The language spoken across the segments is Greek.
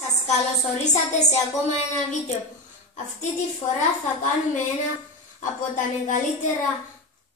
Σας καλωσορίσατε σε ακόμα ένα βίντεο. Αυτή τη φορά θα κάνουμε ένα από τα μεγαλύτερα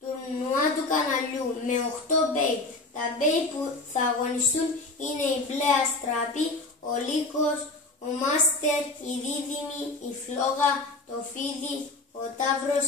τουρνουά του καναλιού με 8 μπέι. Τα μπέι που θα αγωνιστούν είναι η Μπλε Αστραπή, ο Λύκος, ο Μάστερ, η Δίδυμη, η Φλόγα, το Φίδι, ο Ταύρος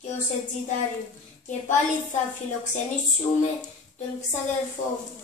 και ο Σετζιτάριο. Και πάλι θα φιλοξενήσουμε τον ξαδερφό μου.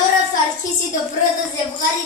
Τώρα θα αρχίσει το πρώτο ζευγάρι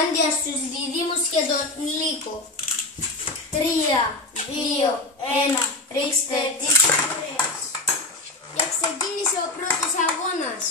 άντια στους διδύμους και τον Λύκο. 3, 2, 1, ρίξτε τις φορές. Και ξεκίνησε ο πρώτος αγώνας.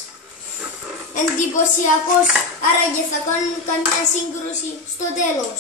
Εντυπωσιακός, άραγε θα κάνουν καμιά σύγκρουση στο τέλος.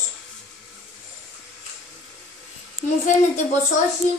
Μου φαίνεται πως όχι.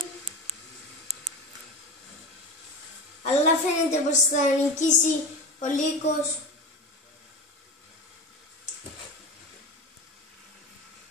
Αλλά φαίνεται πως θα νικήσει ο Λύκος.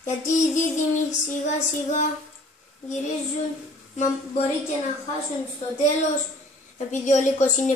Γιατί οι δίδυμοι σιγά σιγά γυρίζουν, μα μπορεί και να χάσουν στο τέλος, επειδή ο Λύκος είναι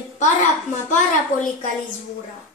πάρα πολύ καλή σβούρα.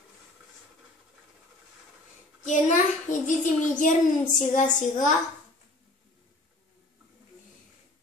Και να, οι δίδυμοι γέρνουν σιγά σιγά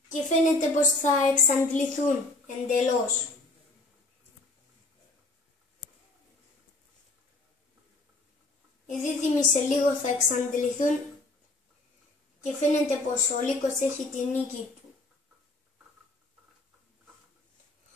και φαίνεται πως θα εξαντληθούν εντελώς. Οι δίδυμοι σε λίγο θα εξαντληθούν και φαίνεται πως ο Λύκος έχει τη νίκη του.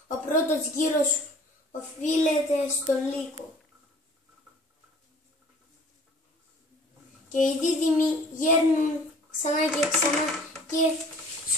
Ο πρώτος γύρος οφείλεται στο Λύκο. Και οι δίδυμοι γέρνουν ξανά και ξανά και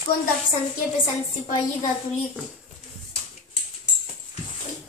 σκόνταψαν και έπεσαν στη παγίδα του Λύκου.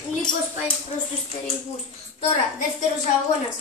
Ο Λύκος πάει προς τους τελικούς. Τώρα, δεύτερος αγώνας.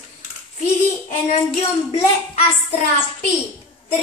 Φίδι εναντίον Μπλε Αστραπή. 3,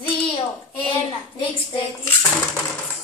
2, 1, ρίξτε τις φορές.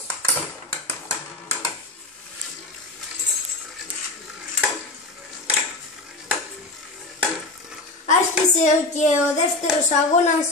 Άρχισε και ο δεύτερος αγώνας,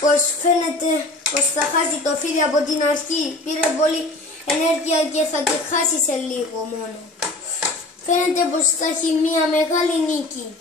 πως φαίνεται πως θα χάσει το Φίδι από την αρχή. Πήρε πολύ ενέργεια και θα τη χάσει σε λίγο μόνο. Φαίνεται πως θα έχει μια μεγάλη νίκη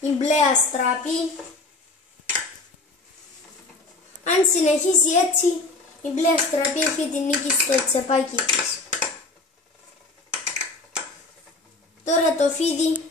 η Μπλε Αστραπή. Αν συνεχίσει έτσι, η Μπλε Αστραπή έχει την νίκη στο τσεπάκι της. Τώρα το Φίδι,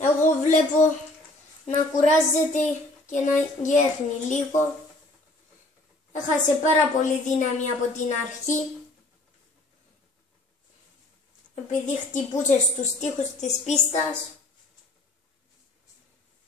εγώ βλέπω να κουράζεται και να γέρνει λίγο. Έχασε πάρα πολύ δύναμη από την αρχή, επειδή χτυπούσε στους τοίχους της πίστας.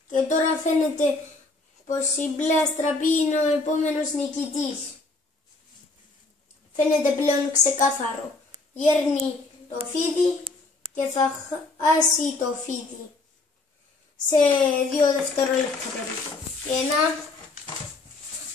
Και τώρα φαίνεται πως η Μπλε Αστραπή είναι ο επόμενος νικητής. Φαίνεται πλέον ξεκάθαρο. Γέρνει το Φίδι και θα χάσει το Φίδι. Σε 2 δευτερόλεπτα πρέπει. Και να,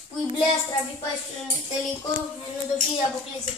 που η Μπλε Αστραπή πάει στο τελικό, ενώ το Φίδι αποκλείσει.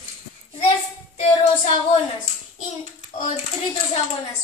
Δεύτερος αγώνας. Είναι ο τρίτος αγώνας.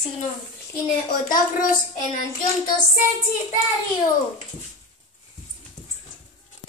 Συγγνώμη. Είναι ο Ταύρος εναντίον το Σετζιτάριο.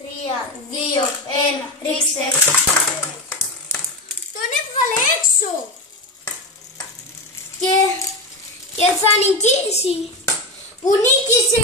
3, 2, 1, ρίξτε. Τον έβγαλε έξω. Και θα νικήσει. Που νίκησε.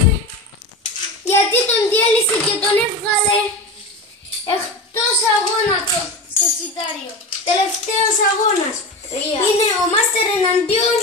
Γιατί τον διέλυσε και τον έβγαλε εκτός αγώνα το Σετζιτάριο. Τελευταίος αγώνας. Είναι ο Μάστερ εναντίον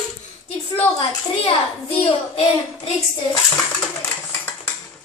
την Φλόγα. 3, 2, 1, ρίξτε.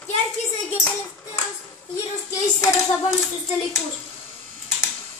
Και άρχισε και ο τελευταίος γύρος και ύστερα θα πάμε στους τελικούς.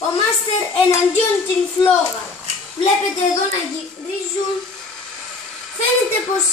Ο Μάστερ εναντίον την Φλόγα. Βλέπετε εδώ να γυρίζουν. Φαίνεται πως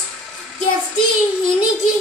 και αυτή η νίκη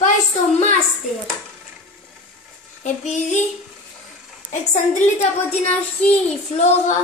πάει στο Μάστερ. Επειδή εξαντλείται από την αρχή η Φλόγα,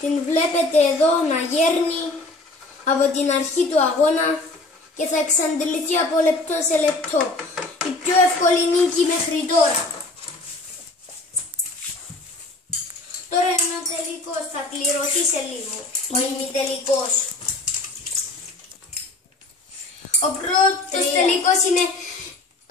την βλέπετε εδώ να γέρνει από την αρχή του αγώνα και θα εξαντληθεί από λεπτό σε λεπτό. Η πιο εύκολη νίκη μέχρι τώρα. Τώρα είναι ο τελικός, θα κληρωθεί σε λίγο ο ημιτελικός. Ο πρώτος τελικός είναι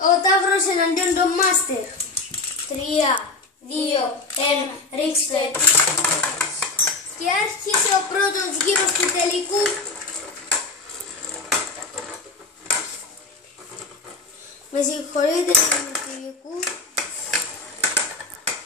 ο Ταύρος εναντίον των Μάστερ. 3, 2, 1, ρίξτε. Και άρχισε ο πρώτος γύρος του τελικού. Με συγχωρείτε του τελικού.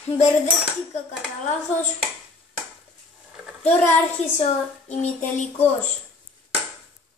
Μπερδεύτηκα κατά λάθος. Τώρα άρχισε ο ημιτελικός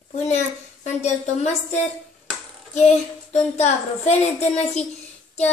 που είναι αντί το Μάστερ και τον Ταύρο. Φαίνεται να έχει και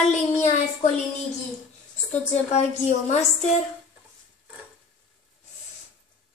άλλη μια εύκολη νίκη στο τσεπάκι ο Μάστερ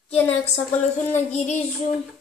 και να εξακολουθούν να γυρίζουν,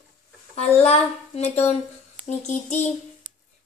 αλλά με τον νικητή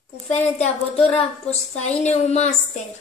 που φαίνεται από τώρα πως θα είναι ο Μάστερ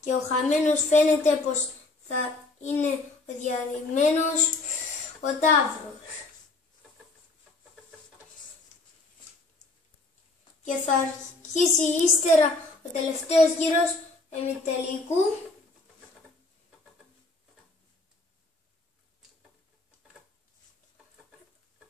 και ο χαμένος φαίνεται πως θα είναι ο διαλυμένος ο Ταύρος. Και θα αρχίσει ύστερα ο τελευταίος γύρος ημιτελικού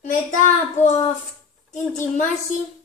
μετά από αυτήν τη μάχη.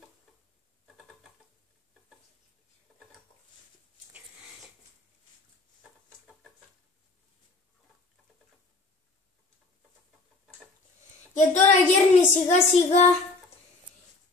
Και τώρα γέρνει σιγά σιγά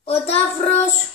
ο Ταύρος,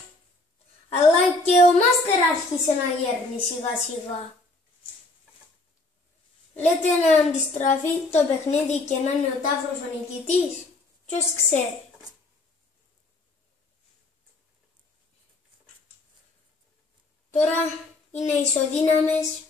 αλλά και ο Μάστερ άρχισε να γέρνει σιγά σιγά. Λέτε να αντιστραφεί το παιχνίδι και να είναι ο Ταύρος ο νικητής. Ποιος ξέρει. Τώρα είναι ισοδύναμες.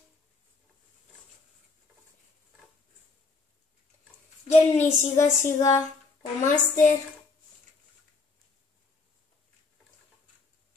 Γέρνει σιγά σιγά ο Μάστερ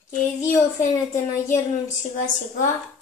και οι δύο φαίνεται να γέρνουν σιγά σιγά.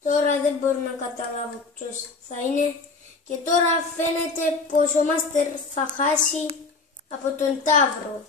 Τώρα δεν μπορώ να καταλάβω ποιος θα είναι και τώρα φαίνεται πως ο Μάστερ θα χάσει από τον Ταύρο.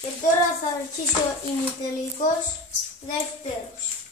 Και τώρα θα αρχίσει ο ημιτελικός δεύτερος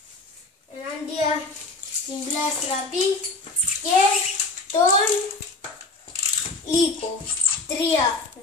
ενάντια στην μπλε αστραπή και τον Λύκο. 3,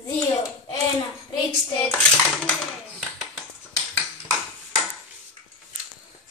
2, 1, ρίξτε.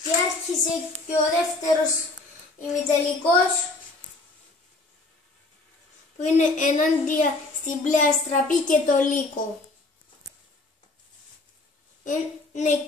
Και άρχισε και ο δεύτερος ημιτελικός που είναι ενάντια στην μπλε αστραπή και το Λύκο. Είναι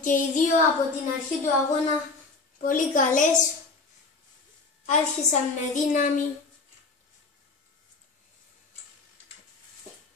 και οι δύο από την αρχή του αγώνα πολύ καλές. Άρχισαν με δύναμη.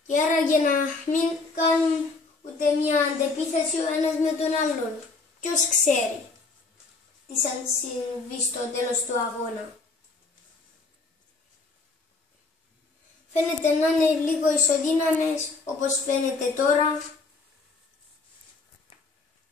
Και άρα για να μην κάνουν ούτε μια αντεπίθεση ο ένας με τον άλλον. Ποιος ξέρει τι θα συμβεί στο τέλος του αγώνα. Φαίνεται να είναι λίγο ισοδύναμες όπως φαίνεται τώρα.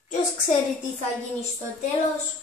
Ποιος ξέρει τι θα γίνει στο τέλος.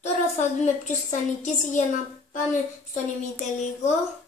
Τώρα θα δούμε ποιος θα νικήσει για να πάμε στον ημιτελικό.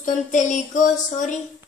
Στον τελικό, sorry.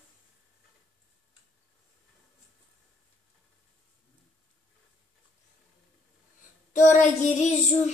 Τώρα γυρίζουν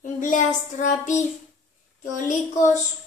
η μπλε αστραπή και ο Λύκος.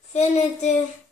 Φαίνεται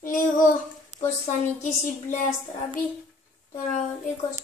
λίγο πως θα νικήσει η μπλε αστραπή. Τώρα ο Λύκος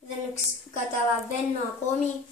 δεν καταλαβαίνω ακόμη.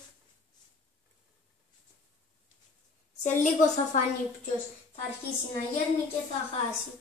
Σε λίγο θα φανεί ποιος θα αρχίσει να γέρνει και θα χάσει.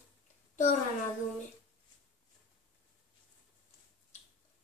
Τώρα να δούμε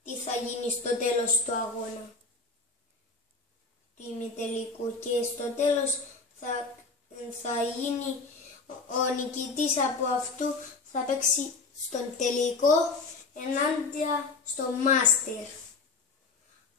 τι θα γίνει στο τέλος του αγώνα του ημιτελικού. Και στο τέλος θα γίνει ο νικητής από αυτού, θα παίξει στον τελικό ενάντια στο Μάστερ.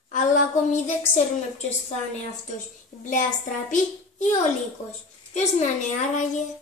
Αλλά ακόμη δεν ξέρουμε ποιος θα είναι αυτός, η μπλε αστραπή ή ο Λύκος. Ποιος να είναι άραγε.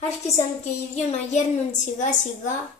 Άρχισαν και οι δύο να γέρνουν σιγά σιγά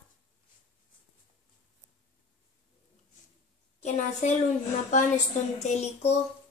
και να θέλουν να πάνε στον τελικό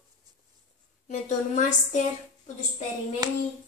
με τον Μάστερ που τους περιμένει.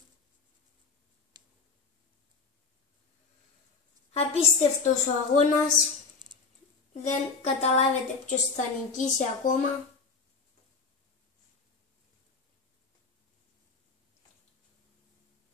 Απίστευτος ο αγώνας. Δεν καταλάβετε ποιος θα νικήσει ακόμα.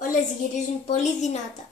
Όλες γυρίζουν πολύ δυνατά.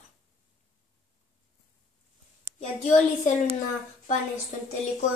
Γιατί όλοι θέλουν να πάνε στον τελικό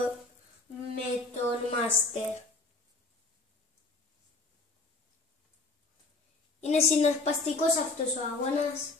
με τον Μάστερ. Είναι συναρπαστικός αυτός ο αγώνας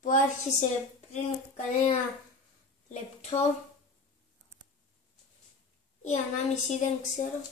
που άρχισε πριν κανένα λεπτό ή ανάμιση, δεν ξέρω.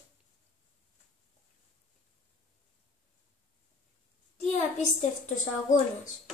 Τι απίστευτος αγώνας.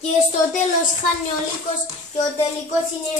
Και στο τέλος χάνει ο Λύκος και ο τελικός είναι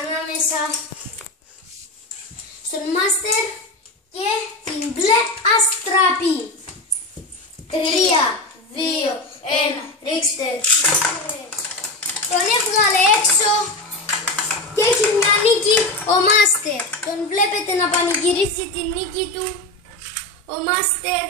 ανάμεσα στον Μάστερ και την μπλε αστραπή. 3, 2, 1, ρίξτε. Τον έβγαλε έξω και έχει μια νίκη ο Μάστερ. Τον βλέπετε να πανηγυρίζει την νίκη του ο Μάστερ.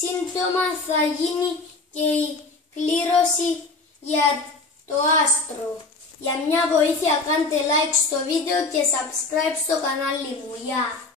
Σύντομα θα γίνει και η κλήρωση για το άστρο. Για μια βοήθεια κάντε like στο βίντεο και subscribe στο κανάλι μου. Γεια!